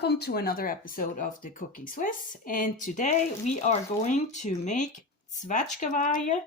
welcome to another episode of the Cooking Swiss. And today we are going to make Zwetschgenwähe,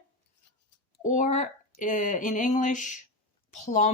or in English,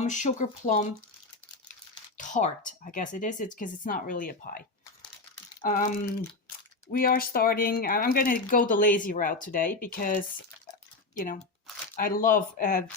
sugar plum tart. I guess it is. It's because it's not really a pie. We are starting. I'm going to go the lazy route today because, I love the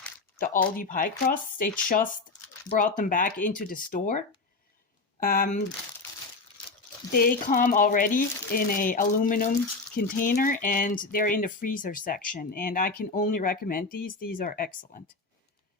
Aldi pie crusts. They just brought them back into the store. They come already in a aluminum container and they're in the freezer section, and I can only recommend these. These are excellent.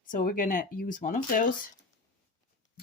So we're gonna use one of those.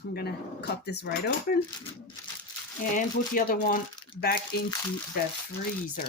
I'm gonna cut this right open and put the other one back into the freezer.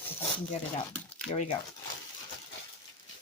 If I can get it out. Here we go.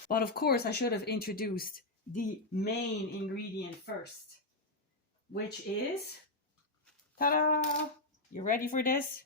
But of course, I should have introduced the main ingredient first, which is, ta-da! You ready for this?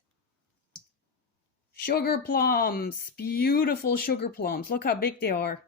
Sugar plums, beautiful sugar plums. Look how big they are.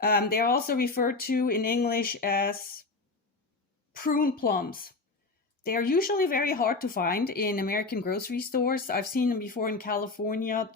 They're also referred to in English as prune plums. They are usually very hard to find in American grocery stores. I've seen them before in California.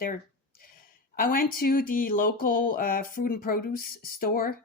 I went to the local fruit and produce store,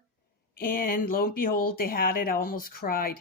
and lo and behold, they had it. I almost cried.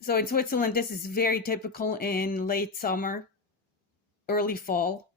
So in Switzerland, this is very typical in late summer, early fall.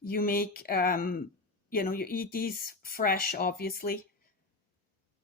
You make, you eat these fresh, obviously.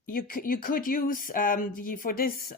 You could use, for this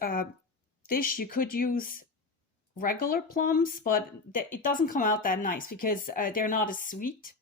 dish, you could use regular plums, but it doesn't come out that nice because they're not as sweet.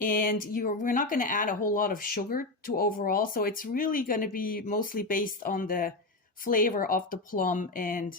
And we're not going to add a whole lot of sugar to overall. So it's really going to be mostly based on the flavor of the plum and,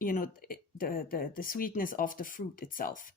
the sweetness of the fruit itself.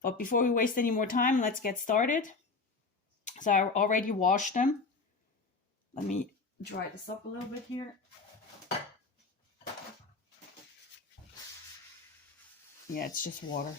But before we waste any more time, let's get started. So I already washed them. Let me dry this up a little bit here. Yeah, it's just water.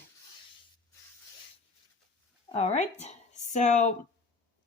All right, so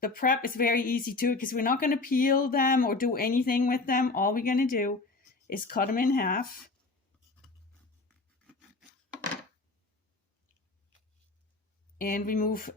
the prep is very easy too because we're not going to peel them or do anything with them. All we're going to do is cut them in half. And remove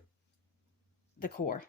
the core.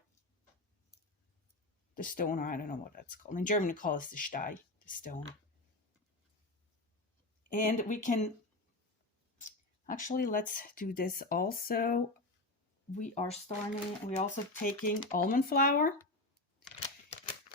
The stone, or I don't know what that's called. In German, we call it the Stei, the stone. And we can, actually, let's do this also. We are also taking almond flour.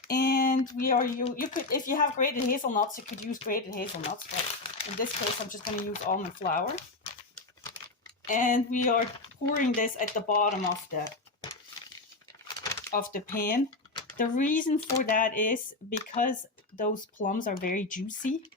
And you could, if you have grated hazelnuts, you could use grated hazelnuts. But in this case, I'm just going to use almond flour. And we are pouring this at the bottom of the pan. The reason for that is because those plums are very juicy.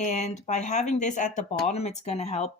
And by having this at the bottom, it's going to help,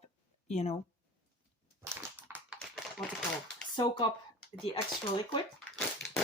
soak up the extra liquid. I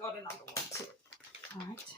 got another one too. All right.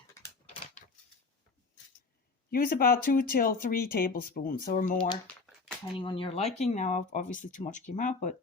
Use about 2 till 3 tablespoons or more, depending on your liking. Now, obviously too much came out, but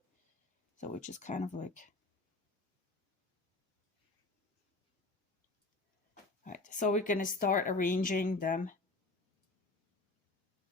so we're just kind of like. All right, so we're going to start arranging them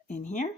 in here.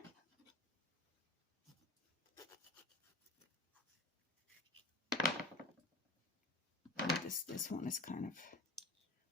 This one is kind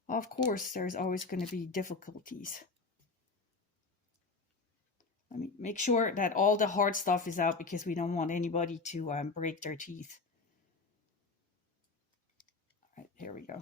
of course, there's always going to be difficulties. Let me make sure that all the hard stuff is out because we don't want anybody to break their teeth. All right, here we go.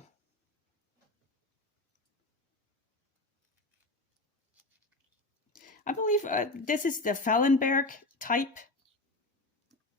I believe this is the Fallenberg type.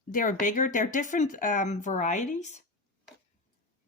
They're bigger. They're different varieties.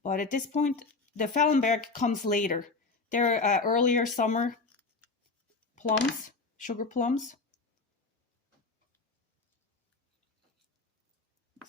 But at this point, the Fallenberg comes later. They're earlier summer plums, sugar plums.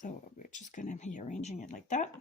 So we're just going to be arranging it like that.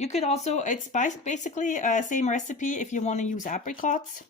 You could also, it's basically same recipe if you want to use apricots.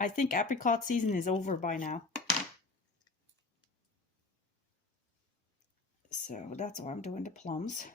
I think apricot season is over by now. So that's why I'm doing the plums.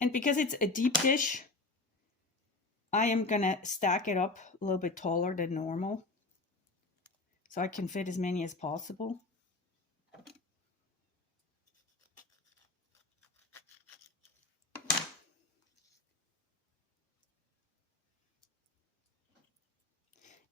And because it's a deep dish, I am gonna stack it up a little bit taller than normal, so I can fit as many as possible.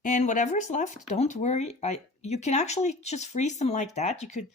And whatever's left, don't worry. You can actually just freeze them like that. You could,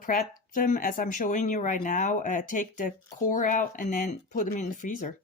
prep them as I'm showing you right now. Take the core out and then put them in the freezer.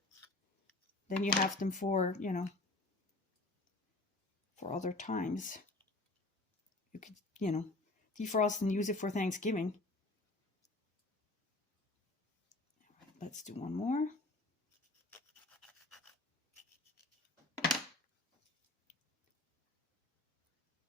Then you have them for, for other times. You could, defrost and use it for Thanksgiving. Let's do one more.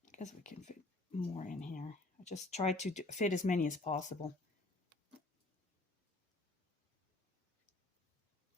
I guess we can fit more in here. I just try to fit as many as possible.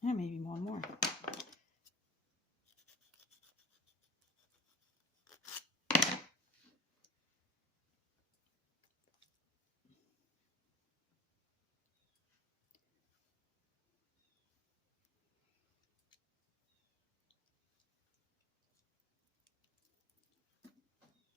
And maybe one more.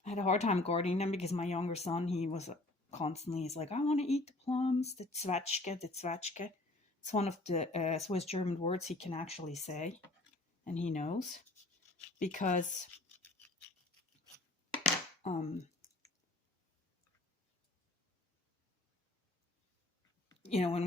I had a hard time guarding them because my younger son, he's like, I want to eat the plums, the Zwetschge. It's one of the Swiss German words he can actually say, and he knows, because when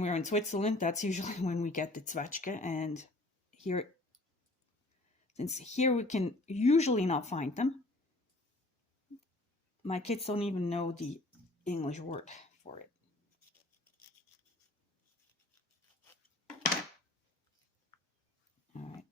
we're in Switzerland, that's usually when we get the Zwetschge, and since here we can usually not find them, my kids don't even know the English word for it. All right.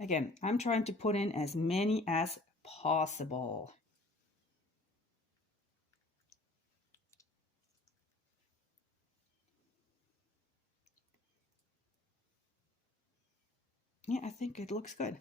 Again, I'm trying to put in as many as possible. Yeah, I think it looks good.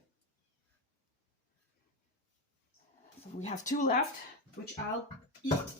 So we have 2 left, which I'll eat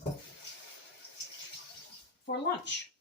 for lunch.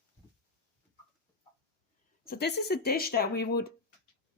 So this is a dish that we would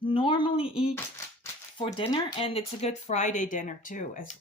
normally eat for dinner, and it's a good Friday dinner too. As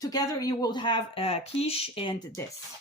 together you will have quiche and this.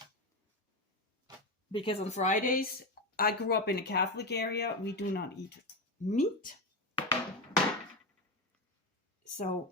Because on Fridays, I grew up in a Catholic area, we do not eat meat. So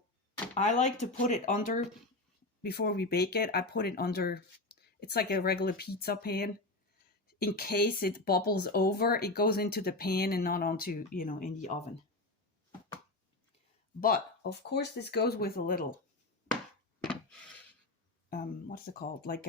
I like to put it under, before we bake it, I put it under, it's like a regular pizza pan. In case it bubbles over, it goes into the pan and not onto, in the oven. But, of course, this goes with a little, what's it called? Like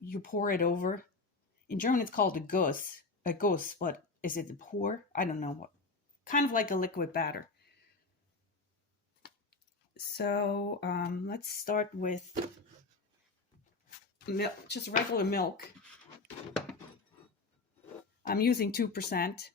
you pour it over. In German, it's called a Guss, but is it a pour? I don't know what. Kind of like a liquid batter. So let's start with milk, just regular milk. I'm using 2%.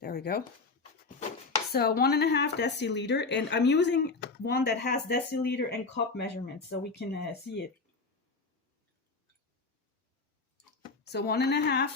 There we go. So 1.5 deciliter, and I'm using one that has deciliter and cup measurements so we can see it. So 1.5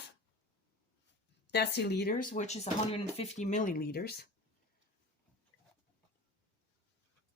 deciliters, which is 150 milliliters.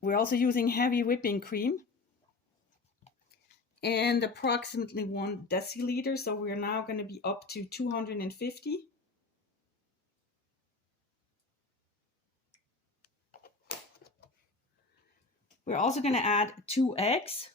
We're also using heavy whipping cream and approximately 1 deciliter. So we're now going to be up to 250. We're also going to add 2 eggs.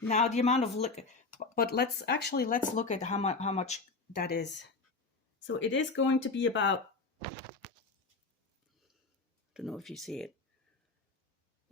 Now the amount of liquid, but let's look at how much that is. So it is going to be about, I don't know if you see it,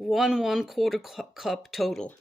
1/4 cup total.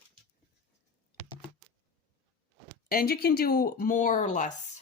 And you can do more or less,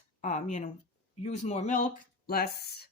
use more milk, less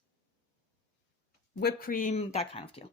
whipped cream, that kind of deal.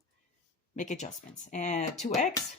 Make adjustments. And 2 eggs.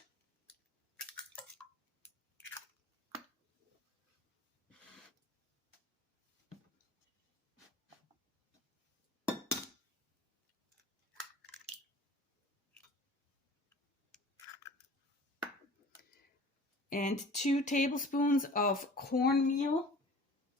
and 2 tablespoons of cornmeal,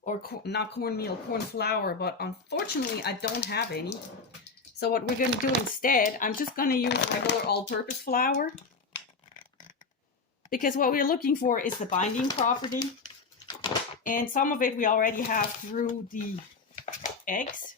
or not cornmeal, corn flour, but unfortunately I don't have any. So what we're going to do instead, I'm just going to use regular all-purpose flour, because what we're looking for is the binding property, and some of it we already have through the eggs.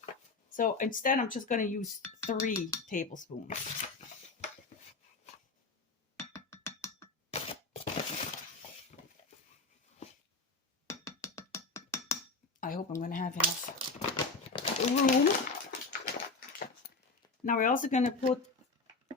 So instead I'm just going to use 3 tablespoons. I hope I'm going to have enough room. Now we're also going to put,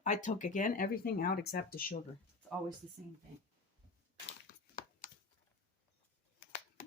I took again everything out except the sugar. It's always the same thing.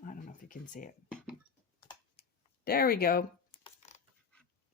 I don't know if you can see it. There we go.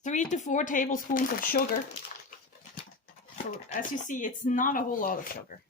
3 to 4 tablespoons of sugar. So as you see, it's not a whole lot of sugar.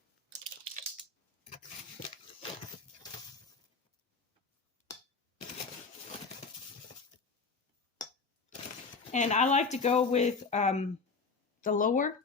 And I like to go with the lower,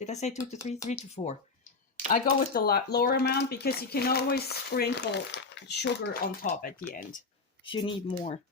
did I say 2 to 3? 3 to 4. I go with the lower amount because you can always sprinkle sugar on top at the end if you need more.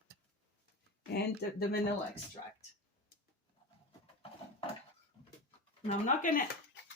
And the vanilla extract. Now I'm not going to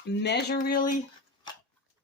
measure really.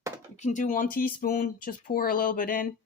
You can do 1 teaspoon, just pour a little bit in.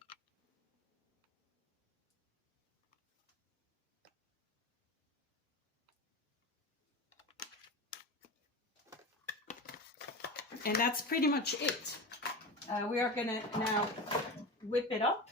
And that's pretty much it. We are going to now whip it up.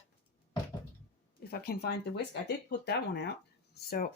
If I can find the whisk. I did put that one out. So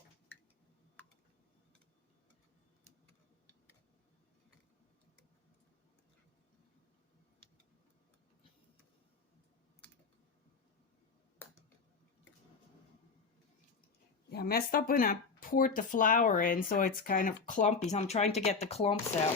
yeah, I messed up when I poured the flour in, so it's kind of clumpy. So I'm trying to get the clumps out.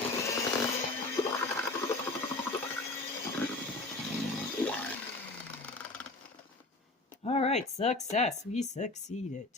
All right, success. We succeeded.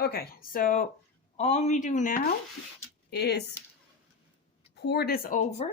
Okay, so all we do now is pour this over.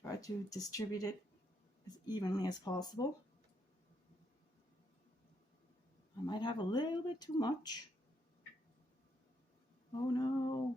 Try to distribute it as evenly as possible. I might have a little bit too much. Oh no.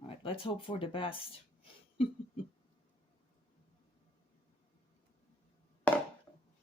All right, let's hope for the best.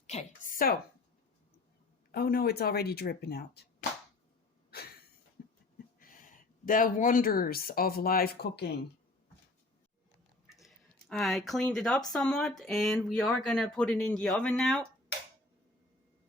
Okay, so, oh no, it's already dripping out. The wonders of live cooking. I cleaned it up somewhat, and we are going to put it in the oven now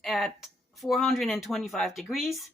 at 425 degrees.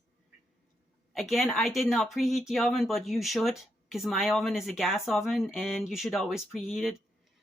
Again, I did not preheat the oven, but you should, because my oven is a gas oven and you should always preheat it.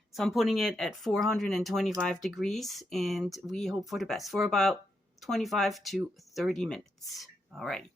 So I'm putting it at 425 degrees, and we hope for the best for about 25 to 30 minutes. Alrighty.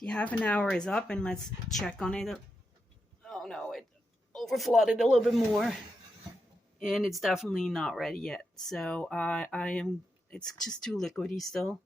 The half an hour is up, and let's check on it. Oh no, it overflooded a little bit more, and it's definitely not ready yet. So it's just too liquidy still.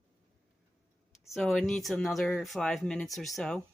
So it needs another 5 minutes or so.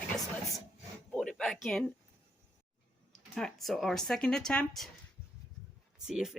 I guess let's put it back in. All right, so our second attempt. See if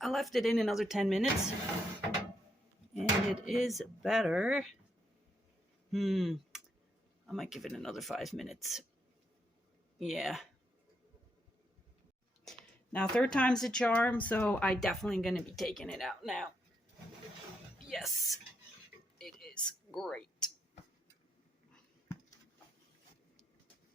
I left it in another 10 minutes, and it is better. I might give it another 5 minutes. Yeah. Now, third time's a charm, so I definitely going to be taking it out now. Yes, it is great.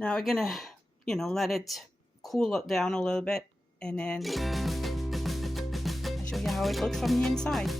Now we're going to, let it cool down a little bit, and then I'll show you how it looks from the inside.